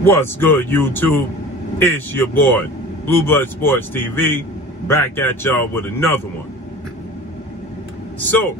What's good, YouTube? It's your boy, Blue Blood Sports TV, back at y'all with another one. So,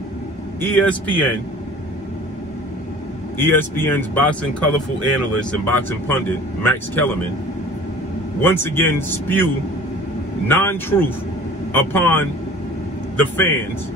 ESPN's boxing colorful analyst and boxing pundit, Max Kellerman, once again spew non-truth upon the fans,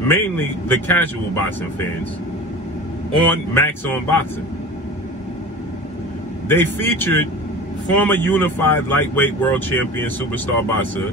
mainly the casual boxing fans, on Max on Boxing. They featured former unified lightweight world champion superstar boxer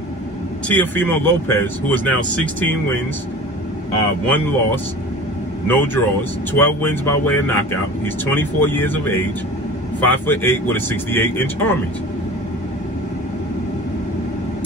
Teofimo Lopez, who is now 16 wins, 1 loss, no draws, 12 wins by way of knockout. He's 24 years of age, 5'8" with a 68-inch arm reach.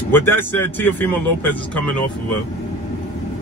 With that said, Teofimo Lopez is coming off of a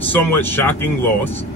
somewhat shocking loss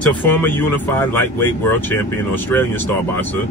to former unified lightweight world champion Australian star boxer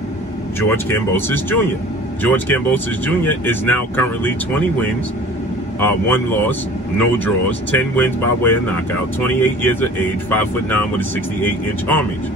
George Kambosos Jr. George Kambosos Jr. is now currently 20 wins, 1 loss, no draws, 10 wins by way of knockout, 28 years of age, 5'9" with a 68-inch arm reach.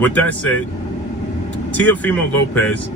With that said, Teofimo Lopez,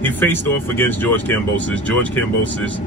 he faced off against George Kambosos. George Kambosos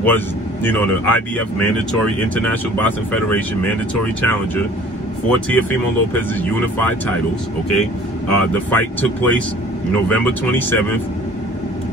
was, the IBF mandatory International Boxing Federation mandatory challenger for Teofimo Lopez's unified titles. Okay, the fight took place November 27th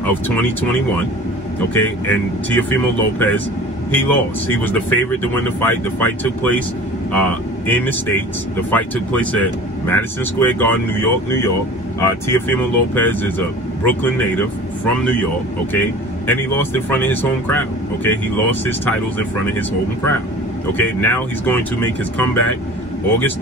of 2021. Okay, and Teofimo Lopez, he lost. He was the favorite to win the fight. The fight took place in the States. The fight took place at Madison Square Garden, New York, New York. Teofimo Lopez is a Brooklyn native from New York, okay? And he lost in front of his home crowd, okay? He lost his titles in front of his home crowd, okay? Now he's going to make his comeback August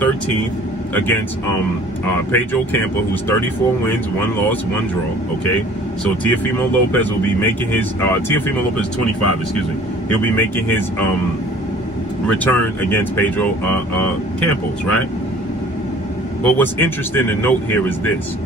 13th against Pedro Campo, who's 34 wins, 1 loss, 1 draw, okay? So Teofimo Lopez will be making his, Teofimo Lopez 25, excuse me. He'll be making his return against Pedro Campos, right? But what's interesting to note here is this,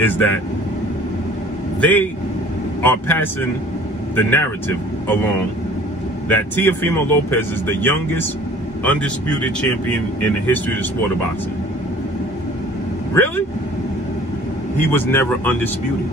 is that they are passing the narrative along that Teofimo Lopez is the youngest undisputed champion in the history of the sport of boxing. Really? He was never undisputed.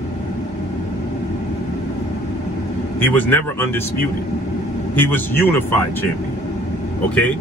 He was never undisputed. He was unified champion. Okay?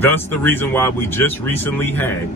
Thus the reason why we just recently had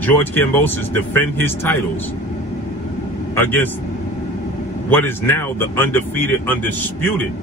George Kambosos defend his titles against what is now the undefeated, undisputed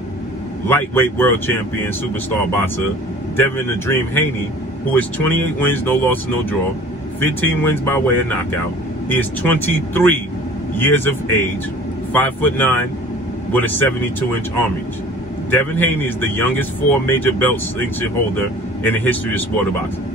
lightweight world champion superstar boxer Devin "The Dream" Haney, who is 28 wins, no loss, no draw, 15 wins by way of knockout. He is 23 years of age, 5'9" with a 72-inch arm reach. Devin Haney is the youngest 4 major belt sanction holder in the history of the sport of boxing.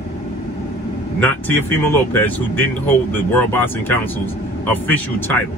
Not Teofimo Lopez, who didn't hold the World Boxing Council's official title.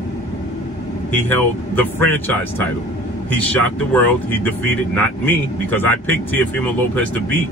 He held the franchise title. He shocked the world. He defeated, not me, because I picked Teofimo Lopez to beat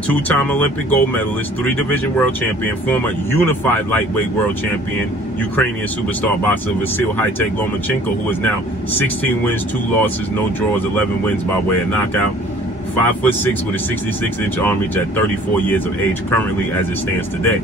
2-time Olympic gold medalist, 3-division world champion, former unified lightweight world champion, Ukrainian superstar boxer Vasyl "High-Tech" Lomachenko, who is now 16 wins, 2 losses, no draws, 11 wins by way of knockout. 5'6" with a 66-inch arm reach at 34 years of age, currently as it stands today.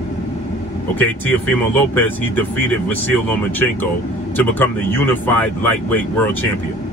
Okay, Teofimo Lopez, he defeated Vasyl Lomachenko to become the unified lightweight world champion.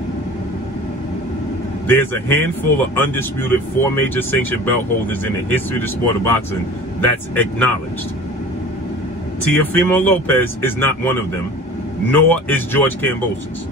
There's a handful of undisputed 4 major sanctioned belt holders in the history of the sport of boxing that's acknowledged. Teofimo Lopez is not one of them, nor is George Kambosos.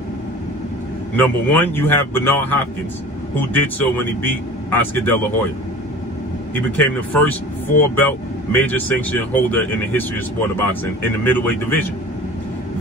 Number 1, you have Bernard Hopkins, who did so when he beat Oscar De La Hoya. He became the first 4-belt major sanction holder in the history of the sport of boxing in the middleweight division.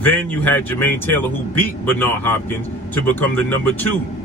Then you had Jermaine Taylor, who beat Bernard Hopkins to become the number 2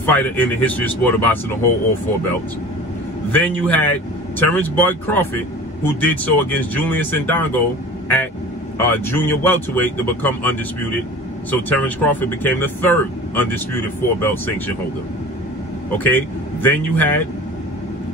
fighter in the history of sport of boxing to hold all 4 belts. Then you had Terrence Bud Crawford, who did so against Julian Sandango at junior welterweight to become undisputed. So Terrence Crawford became the 3rd undisputed 4-belt sanction holder. Okay, then you had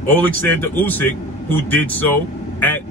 Alexander Usyk, who did so at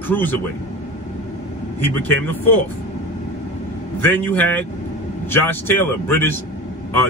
cruiserweight. He became the 4th. Then you had Josh Taylor, British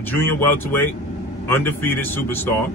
junior welterweight, undefeated superstar.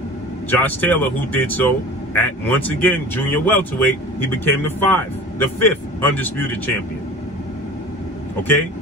Josh Taylor, who did so at, once again, junior welterweight, he became the fifth undisputed champion. Okay?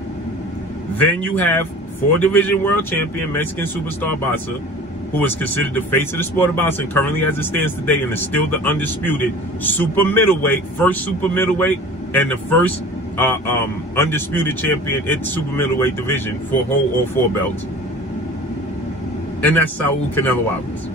Then you have 4-division world champion, Mexican superstar boxer, who is considered the face of the sport of boxing currently as it stands today and is still the undisputed super middleweight, first super middleweight, and the first undisputed champion in super middleweight division for all 4 belts. And that's Saul Canelo Alvarez.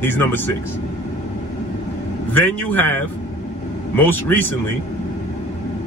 He's number 6. Then you have, most recently,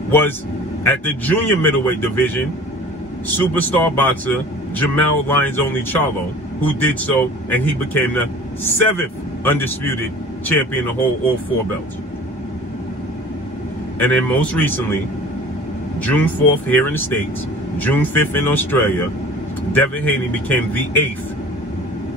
was at the junior middleweight division, superstar boxer Jamel Lions Only Charlo, who did so, and he became the 7th undisputed champion to hold all 4 belts. And then most recently, June 4th here in the States, June 5th in Australia, Devin Haney became the 8th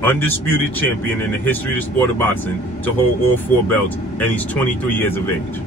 undisputed champion in the history of the sport of boxing to hold all 4 belts, and he's 23 years of age.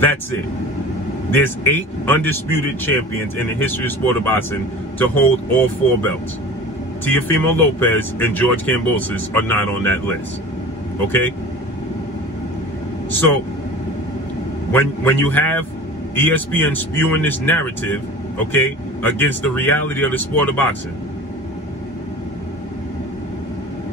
That's it. There's 8 undisputed champions in the history of the sport of boxing to hold all 4 belts. Teofimo Lopez and George Kambosos are not on that list. Okay? So, when you have ESPN spewing this narrative, okay, against the reality of the sport of boxing,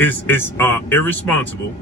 it's irresponsible,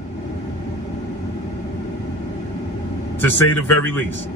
to say the very least.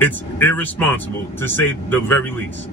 It's irresponsible, to say the very least.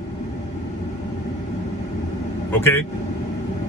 Okay?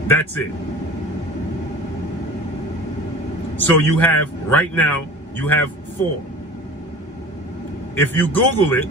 That's it. So you have, right now, you have 4. If you Google it,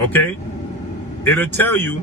okay, it'll tell you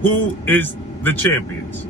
who is the champions.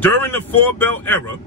During the 4-belt era,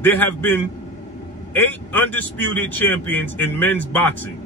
there have been 8 undisputed champions in men's boxing.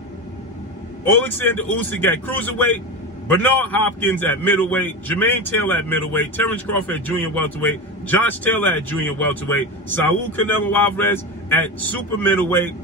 Alexander Usyk at cruiserweight, Bernard Hopkins at middleweight, Jermaine Taylor at middleweight, Terence Crawford at junior welterweight, Josh Taylor at junior welterweight, Saul Canelo Alvarez at super middleweight,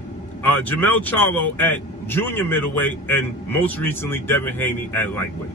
Jamel Charlo at junior middleweight, and most recently Devin Haney at lightweight.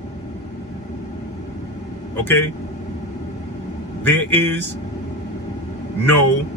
Okay? There is no,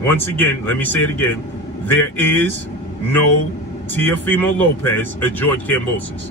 once again, let me say it again, there is no Teofimo Lopez or George Kambosos.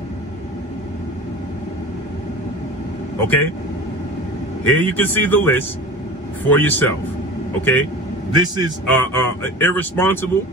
Okay? Here you can see the list for yourself. Okay? This is irresponsible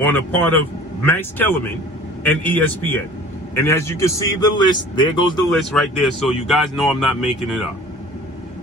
on the part of Max Kellerman and ESPN. And as you can see the list, there goes the list right there, so you guys know I'm not making it up.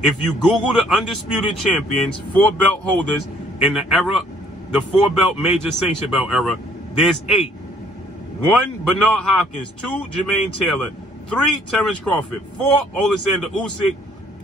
If you Google the undisputed champions, 4-belt holders in the era, the 4-belt major sanction belt era, there's 8. 1, Bernard Hopkins. 2, Jermaine Taylor. 3, Terence Crawford. 4, Alexander Usyk.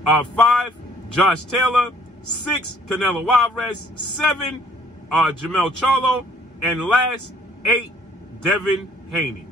5, Josh Taylor. 6, Canelo Alvarez. 7, Jamel Charlo. And last, 8, Devin Haney.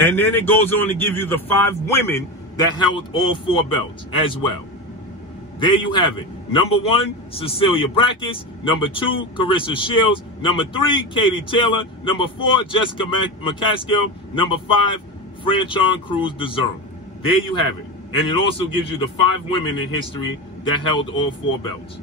And then it goes on to give you the 5 women that held all 4 belts as well. There you have it. Number 1, Cecilia Brækhus. Number 2, Carissa Shields. Number 3, Katie Taylor. Number 4, Jessica McCaskill. Number 5, Franchon Cruz de Zerm. There you have it. And it also gives you the 5 women in history that held all 4 belts.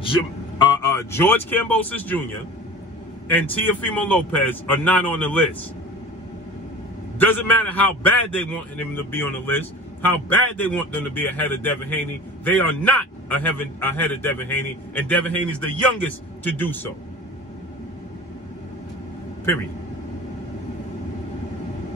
George Kambosos Jr. and Teofimo Lopez are not on the list. Doesn't matter how bad they want them to be on the list, how bad they want them to be ahead of Devin Haney. They are not ahead of Devin Haney, and Devin Haney is the youngest to do so. Period.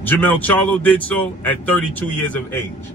Jamel Charlo did so at 32 years of age.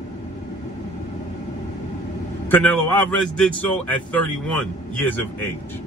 Canelo Alvarez did so at 31 years of age.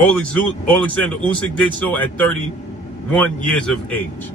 Alexander Usyk did so at 31 years of age.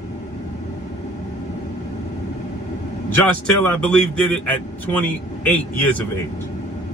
Josh Taylor, I believe, did it at 28 years of age.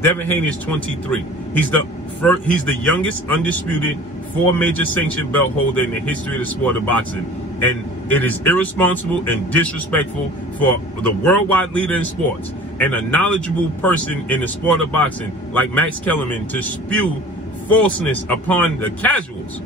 Devin Haney is 23. He's the youngest undisputed 4 major sanctioned belt holder in the history of the sport of boxing. And it is irresponsible and disrespectful for the worldwide leader in sports and a knowledgeable person in the sport of boxing like Max Kellerman to spew falseness upon the casuals.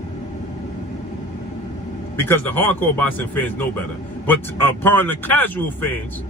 Because the hardcore boxing fans know better. But upon the casual fans,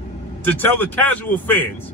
to tell the casual fans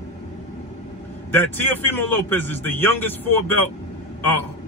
that Teofimo Lopez is the youngest 4-belt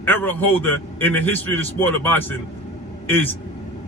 era holder in the history of the sport of boxing is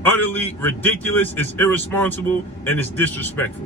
utterly ridiculous, it's irresponsible, and it's disrespectful.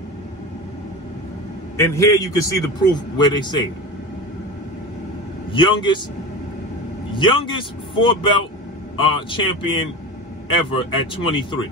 And here you can see the proof where they say it. Youngest 4-belt champion ever at 23.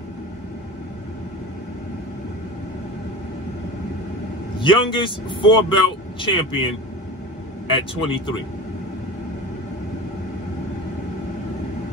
Youngest 4-belt champion at 23.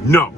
No.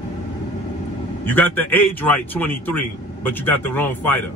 You got the age right, 23, but you got the wrong fighter.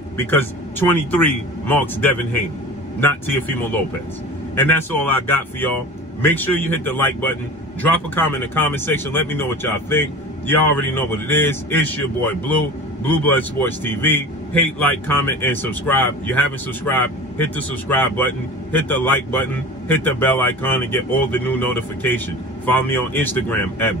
Because 23 marks Devin Haney, not Teofimo Lopez. And that's all I got for y'all. Make sure you hit the like button. Drop a comment in the comment section. Let me know what y'all think. Y'all already know what it is. It's your boy Blue, Blue Blood Sports TV. Hate, like, comment, and subscribe. You haven't subscribed, hit the subscribe button, hit the like button, hit the bell icon, and get all the new notifications. Follow me on Instagram at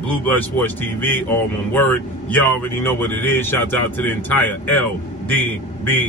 Blue Blood Sports TV, all one word. Y'all already know what it is. Shout out to the entire LDBC.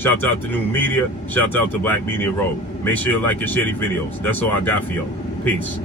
Shout out to New Media. Shout out to Black Media Road. Make sure you like and share these videos. That's all I got for y'all. Peace.